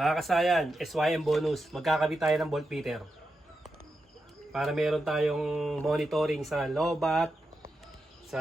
Mga kasayan, SYM bonus. Magkakabit tayo ng voltmeter. Para meron tayong monitoring sa lowbat, sa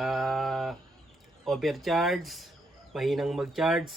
overcharge, mahinang mag-charge,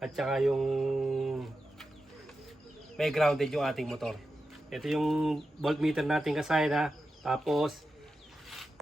at saka yung may grounded yung ating motor. Ito yung voltmeter natin kasayan ha. Tapos,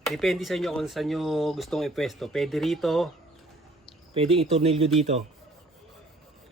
depende sa inyo kung saan nyo gustong ipwesto. Pwede rito, pwede itornilyo dito.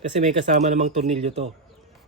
Kasi may kasama namang tornilyo to.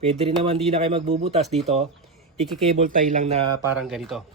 Pwede rin naman di na kayo magbubutas dito. Iki-cable tie lang na parang ganito.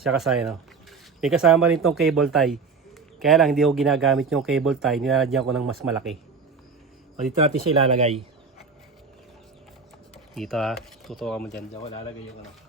Siya kasaya no. May kasama rin tong cable tie. Kaya lang hindi ko ginagamit yung cable tie. Nilalagyan ko ng mas malaki. O dito natin siya ilalagay. Dito ha. Tutukan mo dyan. Diyan ko ilalagay yung ano.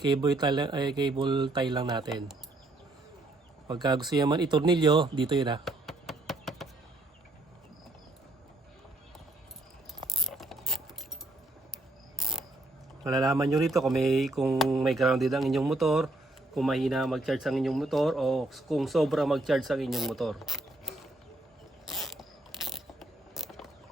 Cable tie lang natin. Pagka gusto naman itornilyo, dito yun ha. Malalaman nyo rito kung may grounded ang inyong motor, kung mahina mag-charge ang inyong motor, o kung sobra mag-charge ang inyong motor.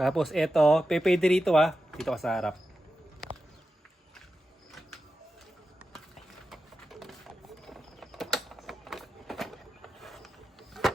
Tapos eto, pwede rito ha, dito ka sa harap.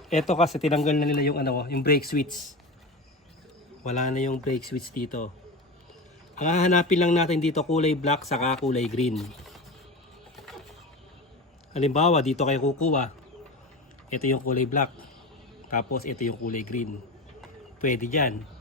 Eto kasi tinanggal na nila yung ano, yung brake switch. Wala na yung brake switch dito. Ang hahanapin lang natin dito kulay black saka kulay green. Halimbawa, dito kayo kukuha. Ito yung kulay black. Tapos ito yung kulay green. Pwede dyan.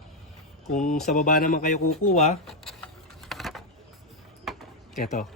Kung sa baba naman kayo kukuha, ito.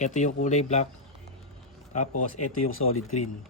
Ito yung kulay black. Tapos ito yung solid green.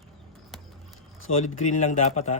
Solid green lang dapat ha.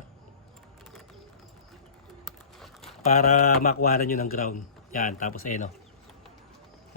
Para makuha nyo ng ground. Yan, tapos ayun o.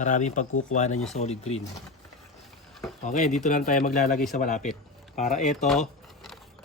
Maraming pagkukuha yung solid green. Okay, dito lang tayo maglalagay sa malapit. Para ito,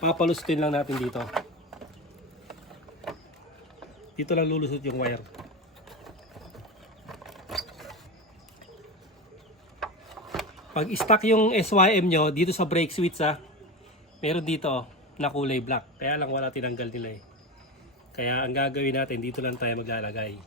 papalustin lang natin dito. Dito lang lulusot yung wire. Pag stuck yung SYM nyo, dito sa brake switch ha, meron dito na kulay black. Kaya lang wala tinanggal nila eh. Kaya ang gagawin natin, dito lang tayo maglalagay.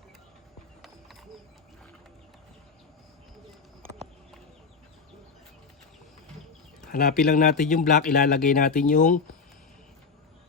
Hanapin lang natin yung black, ilalagay natin yung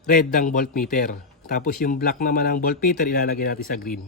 red ng voltmeter. Tapos yung black naman ng voltmeter, ilalagay natin sa green.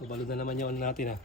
Tubalod na naman yung ano natin ha.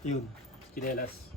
Yun, chinelas.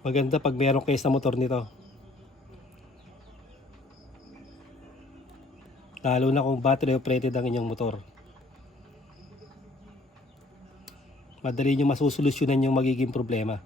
Maganda pag meron kayo sa motor nito. Lalo na kung battery operated ang inyong motor. Madali nyo masusolusyonan yung magiging problema.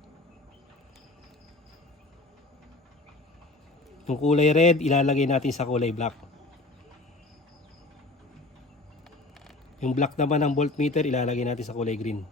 Yung kulay red, ilalagay natin sa kulay black. Yung black naman ng voltmeter, ilalagay natin sa kulay green.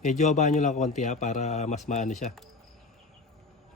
Medyo abaan nyo lang konti ha, para mas maano siya.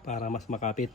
Para mas makapit.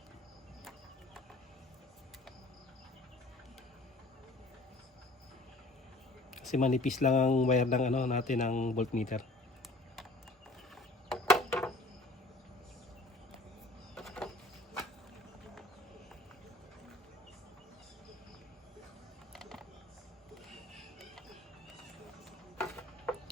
Kasi manipis lang ang wire ng ano natin ng voltmeter.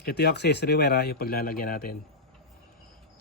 Ito yung accessory wire ha, yung paglalagyan natin.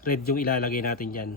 Red yung ilalagay natin dyan.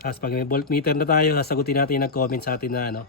Tapos pag may voltmeter na tayo, sasagutin natin nag-comment sa atin na ano,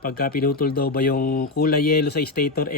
pagka pinutol daw ba yung kulay yellow sa stator,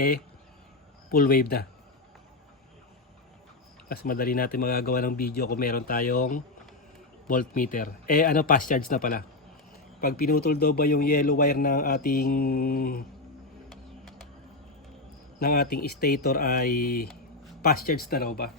full wave na. Mas madali natin magagawa ng video kung meron tayong voltmeter. Fast charge na pala. Pag pinutol daw ba yung yellow wire ng ating stator ay fast charge na raw ba?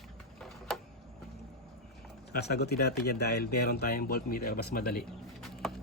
Sasagutin natin yan dahil meron tayong voltmeter, mas madali.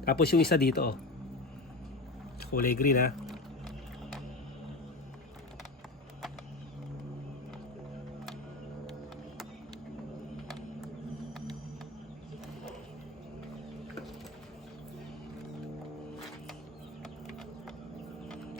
Tapos yung isa dito, kulay green ha.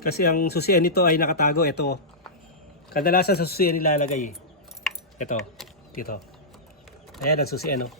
Kasi ang susian nito ay nakatago. Ito, kadalasan sa susian nilalagay ito, dito. Ayan ang susian, no?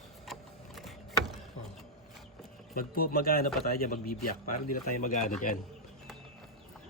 Mag-ano pa tayo dyan, magbibiyak. Para hindi na tayo mag-ano dyan,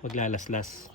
maglalaslas.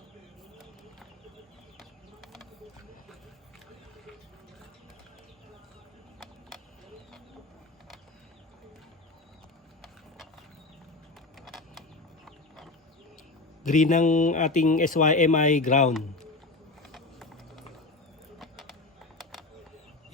Green ng ating SYMI ground.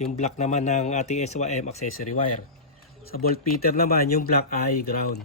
Yung black naman ng ating SYM accessory wire. Sa voltmeter naman, yung black ay ground.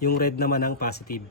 Yung red naman ang positive.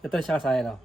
Ito siya kasaya, no?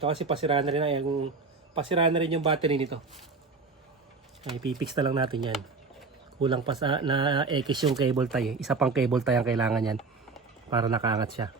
Ito kasi pasira na rin yung battery nito. Ay pipix na lang natin yan. Kulang pa sa na X yung cable tie. Isa pang cable tie ang kailangan yan para nakaangat siya.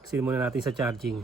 Kasi muna natin sa charging.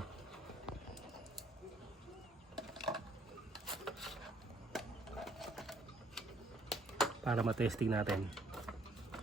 Para matesting natin.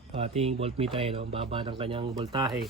Ating voltmeter, no? Baba ng kanyang voltahe.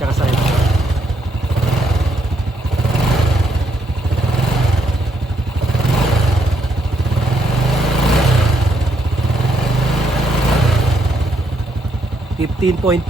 Siya kasaya. $15.5,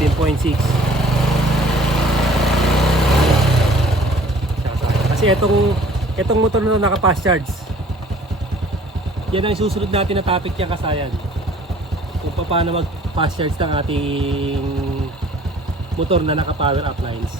15.6. Kasi itong motor na naka-fast charge. Yan ang susunod natin na topic niya, kasayan. Kung paano mag-fast charge ng ating motor na naka-power uplines.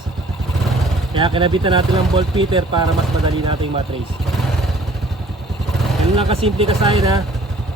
Kaya kinabitan natin ng voltmeter para mas madali nating matrace. Yun lang kasimple, kasayan, ha.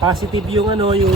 Positive yung yung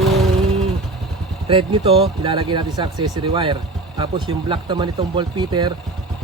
red nito, ilalagay natin sa accessory wire. Tapos yung black naman itong voltmeter,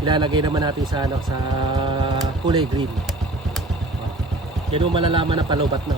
ilalagay naman natin sa sa kulay green. Yan yung malalaman na palobat na.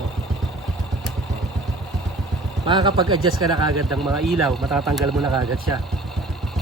Makakapag-adjust ka na kagad ng mga ilaw, matatanggal mo na kagad siya.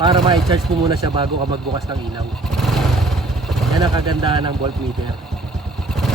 Para ma-charge mo muna siya bago ka magbukas ng ilaw. Yan ang kagandahan ng voltmeter.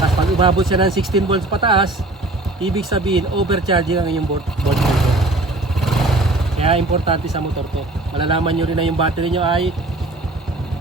Tapos pag umabot siya ng 16 volts pataas, ibig sabihin overcharging ang inyong voltmeter. Kaya importante sa motor to. Malalaman nyo rin na yung battery nyo ay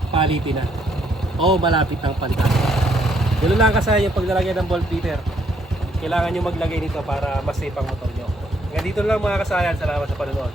palitin na o malapit ng palitan. Ganoon lang kasi yung paglalagay ng voltmeter. Kailangan nyo maglagay nito para mas safe ang motor nyo. Hanggang dito lang mga kasayan. Salamat sa panonood.